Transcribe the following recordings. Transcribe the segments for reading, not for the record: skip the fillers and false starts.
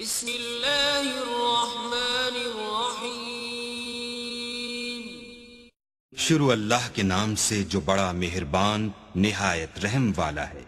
بسم اللہ الرحمن الرحیم۔ شروع اللہ کے نام سے جو بڑا مہربان نہایت رحم والا ہے۔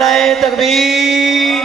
نعرہ تکبیر۔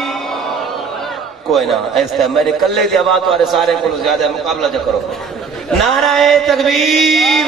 کوئی نہ ایسا میرے کلے دی آواز والے سارے کو زیادہ مقابلہ جو کرو۔ نعرہ تکبیر،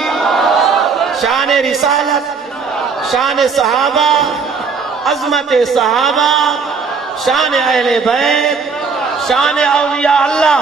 شان رسالت، شان صحابہ، عظمت صحابہ، شان اہل بیت، شان اولیاء اللہ،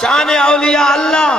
شان اولیاء اللہ۔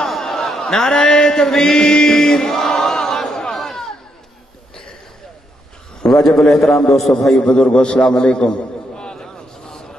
نعرہ تکبیر۔ واجب الاحترام دوستو بھائی بزرگو السلام علیکم۔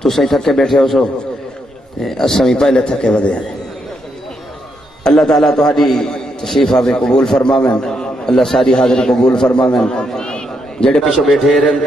تو صحیح تھکے بیٹھے ہو سو اسمی پہلے تھکے ودے ہیں۔ اللہ تعالیٰ تو ہاڈی تشریف آوے قبول فرماویں، اللہ ساری حاضری قبول فرماویں۔ جڑے پیچھے بیٹھے رہن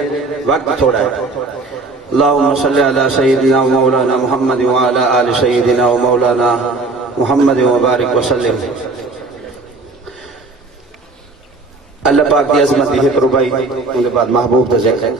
وقت تھوڑا ہے۔ اللہم صلی علی سیدنا و مولانا محمد و علی آل سیدنا و مولانا محمد و بارک وسلم۔ اللہ پاک کی عظمت دی ہے پروبائی ان کے بعد محبوب دا ذکر ہے۔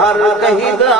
ہر کہیں دا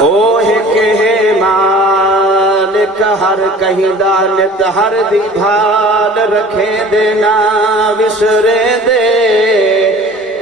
اوہ کہ مالک ہر کہیں دا نت ہر دی بھال رکھے دینا وسرے دے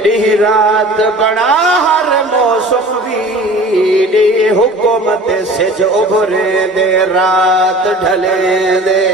ڈی رات بڑا ہر موسم بھی ڈی حکومت سج ابھرے دے رات ڈھلے دے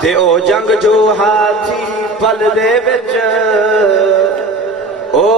تے او جنگ جو ہاتھی پل دے وچ او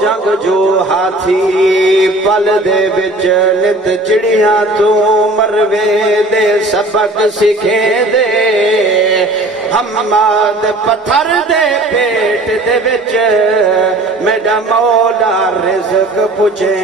جنگ جو ہاتھی پل دے وچ نت چڑیاں تو مروے دے سبق سکھے دے حماد پتھر دے پیٹ دے وچ میڈا مولا رزق پوچھے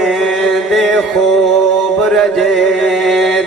دے خوب رجے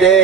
دے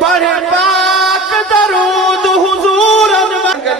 پڑھ پاک درود حضور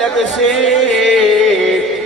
لگ سی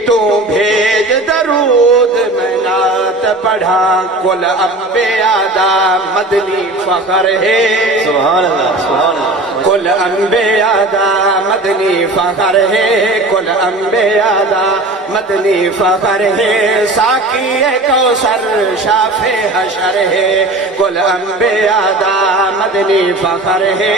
تو بھیج درود میں نعت پڑھا کل انبیاء دا مدنی فخر ہے سبحان اللہ سبحان اللہ۔ کل انبیاء دا مدنی فخر ہے کل انبیاء دا مدنی فخر ہے ساقی کوثر شافع حشر ہے کل انبیاء دا مدنی فخر ہے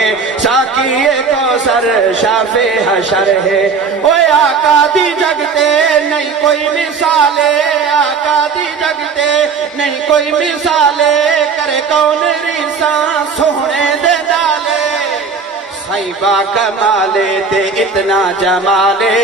ساقی کوثر شافع حشر ہے اوے آقا دی جگتے نہیں کوئی مثالے آقا دی جگتے نہیں کوئی مثالے کرے کون ریساں سونے دے ڈالے صحیبہ کمالے تے اتنا جمالے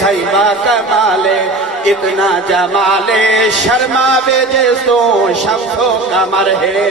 صحیبہ کمالے اتنا جمالے شرما بے جیسوں شمس و قمر ہے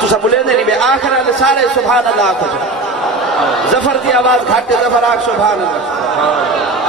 تو سب بولے نہیں بے آخر سارے سبحان اللہ کو ظفر دی آواز گھاٹے ظفر آگ سبحان اللہ۔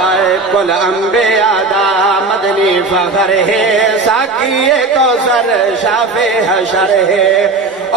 آئے کل انبیاء دا مدنی فخر ہے ساقی کوثر شافع حشر ہے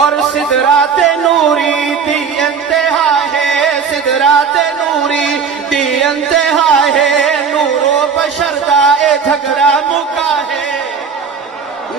اور صدرات نوری دی انتہا ہے صدرات نوری دی انتہا ہے نور و بشر دا جھگڑا مکا ہے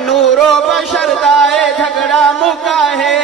نور و بشر دا جھگڑا مکا ہے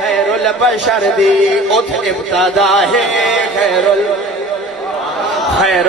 خیر البشر دی اتھ ابتدا ہے خیر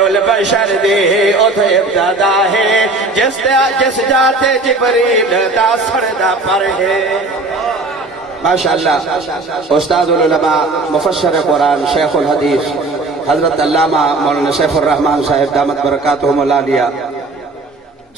البشر دی اتھ ابتدا ہے جس جاتے جبریل دا سردہ پر ہے۔ ماشاءاللہ استاد العلماء مفسر قرآن شیخ الحدیث حضرت علامہ مولانا سیف الرحمن صاحب دامت برکاتہم العالیہ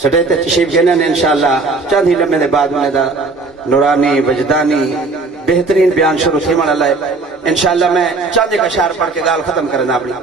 سٹیتے تشریف گینے نے انشاءاللہ چند ہی لمحے دے بعد میں دا نورانی وجدانی بہترین بیان شروع تھی من اللہ انشاءاللہ میں چند ایک اشار پڑھ کے گال ختم کرنا اپنی۔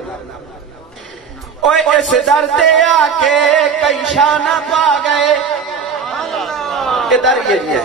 اوے اس در تے آکے کئی شانہ پا گئے ادھر یہ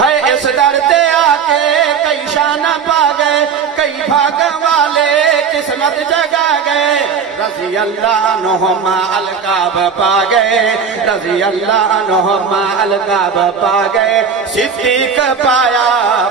ہے اس در تے آکے کئی شانہ پا گئے کئی بھاگ والے قسمت جگا گئے رضی اللہ عنہم القاب پا گئے رضی اللہ عنہم القاب پا گئے صدیق پایا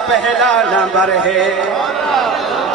پہلا نمبر ہے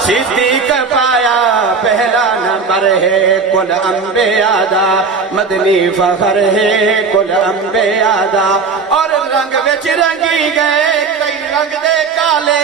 صدیق پایا پہلا نمبر ہے کل انبیاء دا مدنی فخر ہے کل انبیاء دا اور رنگ وچ رنگی گئے کئی رنگ دے کالے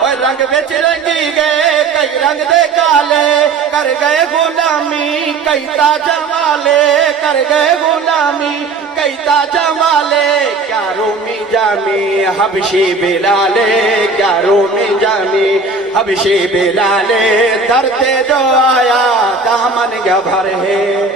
اور رنگ وچ رنگی گئے کئی رنگ دے کالے کر گئے غلامی کئی تاج والے کر گئے غلامی کئی تاج والے کیا رومی جامی حبشی بلالے کیا رومی جامی حبشی بلالے درتے جو آیا دامن گیا بھر ہے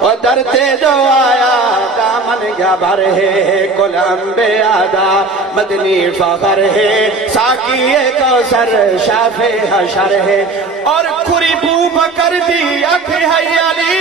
اور درتے جو آیا دامن گیا بھر ہے کل انبیاء دا مدنی فخر ہے ساقی کوثر شافع حشر ہے اور کھری بو بکر دی اکھ ہے علی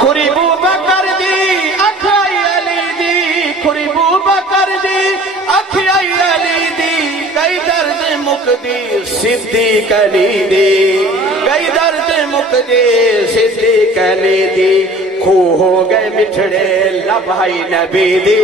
کھری بو بکر دی اکھ ہے علی دی کھری بو بکر دی اکھ ہے علی دی کئی درد مقدی صدیق علی دی کئی درد مقدی صدیق علی دی کھو ہو گئے مٹھڑے لبھائی نبی دی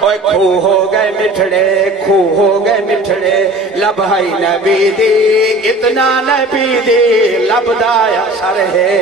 اوہ کھو ہو گئے مٹھڑے کھو ہو گئے مٹھڑے لبھائی نبی دی اتنا نبی دی لبدایا سر ہے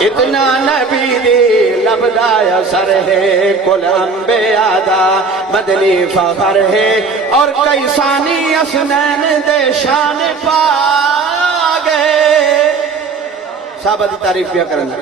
اتنا نبی دی لبدایا سر ہے کل انبیاء دا مدنی فخر ہے اور کئی ثانی اسنین دے شان پا گئے صحابہ دی تعریف کیا کرنا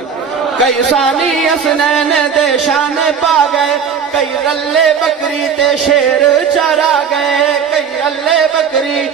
کئی ثانی اسنین دے شان پا گئے کئی رلے بکری تے شیر چرا گئے کئی رلے بکری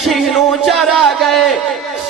شیروں چرا گئے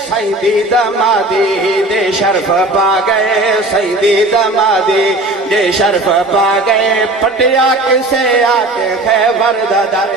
سیدی دمادی دے شرف پا گئے سیدی دمادی دے شرف پا گئے پٹیا کسے آکے خیبر دادر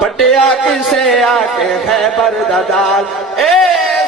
پٹیا کسے آکے خیبر دادر اے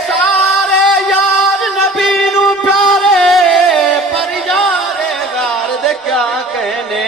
سارے یار نبی نو پیارے پر یارے غار دے کیا کہنے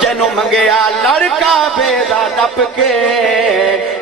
جنو منگیا لڑکا بیدا نپ کے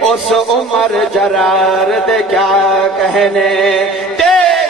اس عمر جرار دے کیا کہنے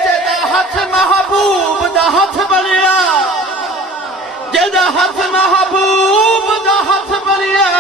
جدا ہاتھ محبوب دا ہاتھ بنیا جدا ہاتھ محبوب دا ہاتھ بنیا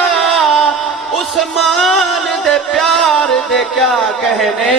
عثمان دے پیار دے کیا کہنے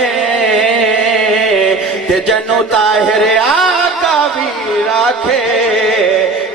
تے جنو طاہر آقا بھی راکھے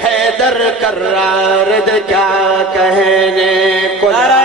حیدر کرار دے کیا کہنے نعرہ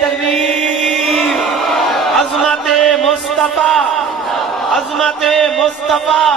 تکبیر عظمت مصطفیٰ عظمت مصطفیٰ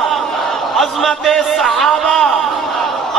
عظمت صحابہ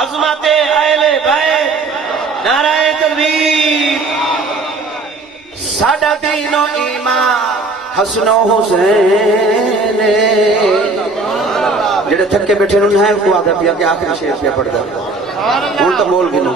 عظمت اہل بیت نعرہ تکبیر ساڈا دین و ایمان حسن و حسین جڑے تھکے بیٹھے انہوں ہیں کو آدھا پیا کہ آخری شیر پیا پڑھ دا ان تو بول گنو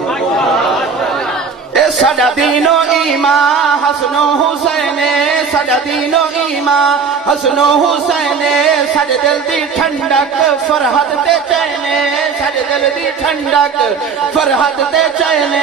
اے ساڈا دین و ایمان حسن و حسین ساڈا دین و ایمان حسن و حسین ساڈے دل دی ٹھنڈک فرحت تے چین ساڈے دل دی ٹھنڈک فرحت تے چین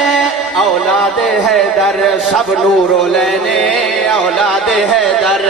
اولاد حیدر سب نور لینے اولاد حیدر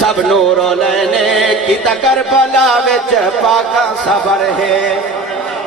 سب نور لینے کیتا کربلا وچ پاکاں صبر ہے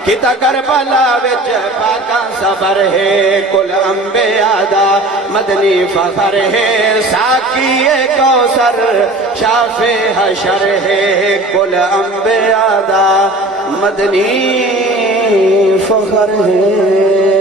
کیتا کربلا وچ پاکاں صبر ہے کل انبیاء دا مدنی فخر ہے ساقی کوثر شافع حشر ہے کل انبیاء دا مدنی فخر ہے